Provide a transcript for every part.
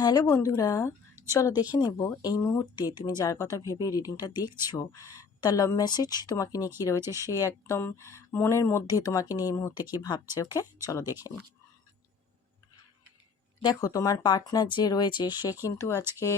Hello বন্ধুরা, চলো দেখে নেব এই মুহূর্তে তুমি যার কথা ভেবে রিডিংটা দেখছো তার লাভ মেসেজ তোমাকে নিয়ে কী রয়েছে। সে একদম মনের মধ্যে তোমাকে নিয়ে এই মুহূর্তে কী ভাবছে। ওকে, চলো দেখে নিই। দেখো, তোমার পার্টনার যে রয়েছে সে কিন্তু আজকে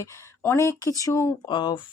অনেক কিছু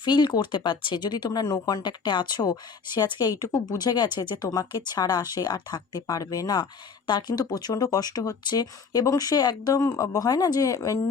ফিল করতে পারছে। যদি তোমরা নো কন্ট্যাক্টে আছো, সে আজকে এইটুকু বুঝে গেছে যে তোমাকে ছাড়া সে আর থাকতে পারবে না। তার কিন্তু প্রচণ্ড কষ্ট হচ্ছে এবং সে একদম হয় না যে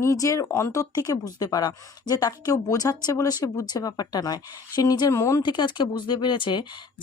নিজের অন্তর থেকে বুঝতে পারা, যে তাকে কেউ বোঝাচ্ছে বলে সে বুঝছে, ব্যাপারটা নয়। সে নিজের মন থেকে আজকে বুঝতে পেরেছে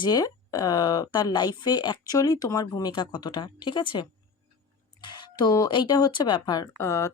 যে তার লাইফে অ্যাকচুয়ালি তোমার ভূমিকা কতটা, ঠিক আছে। তো এইটা হচ্ছে ব্যাপার।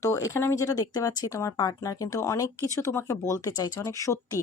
তো এখানে আমি যেটা দেখতে পাচ্ছি, তোমার পার্টনার কিন্তু অনেক কিছু তোমাকে বলতে চাইছে, অনেক সত্যি।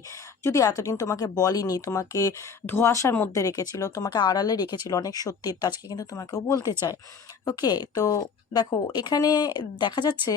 যদি এতদিন তোমাকে বলেনি, তোমাকে ধোঁয়াশার মধ্যে রেখেছিল, তোমাকে আড়ালে রেখেছিল অনেক সত্যি, তো আজকে কিন্তু তোমাকেও বলতে চায়। ওকে, তো দেখো এখানে দেখা যাচ্ছে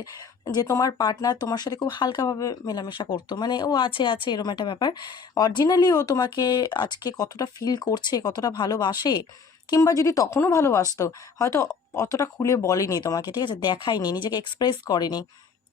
যে তোমার পার্টনার তোমার সাথে খুব হালকাভাবে মেলামেশা করতো, মানে ও আছে আছে এরকম একটা ব্যাপার। অরিজিনালি ও তোমাকে আজকে কতটা ফিল করছে, কতটা ভালোবাসে, কিংবা যদি তখনও ভালোবাসতো, হয়তো অতটা খুলে বলেনি তোমাকে, ঠিক আছে, দেখায়নি, নিজেকে এক্সপ্রেস করেনি,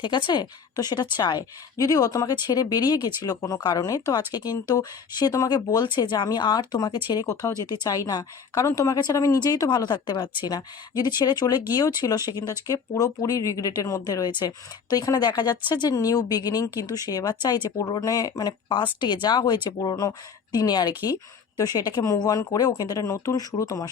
ঠিক আছে। তো সেটা চায়। যদি ও তোমাকে ছেড়ে বেরিয়ে গেছিল কোনো কারণে, তো আজকে কিন্তু সে তোমাকে বলছে যে আমি আর তোমাকে ছেড়ে কোথাও যেতে চাই না, কারণ তোমাকে ছাড়া আমি নিজেই তো ভালো থাকতে পারছি না। যদি ছেড়ে চলে গিয়েও ছিল, সে কিন্তু আজকে পুরোপুরি রিগ্রেটের মধ্যে রয়েছে। তো এখানে দেখা যাচ্ছে যে নিউ বিগিনিং কিন্তু সে এবার চাইছে, পুরোনো মানে পাস্টে যা হয়েছে পুরোনো দিনে আর কি, তো সেটাকে মুভ অন করে ও কিন্তু একটা নতুন শুরু তোমার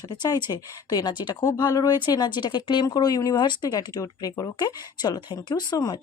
সাথে চাইছে। তো এনার্জিটা খুব ভালো রয়েছে, এনার্জিটাকে ক্লেম করো, ইউনিভার্সকে গ্র্যাটিটিউড প্রে করো। ওকে, চলো, থ্যাংক ইউ সো মাচ।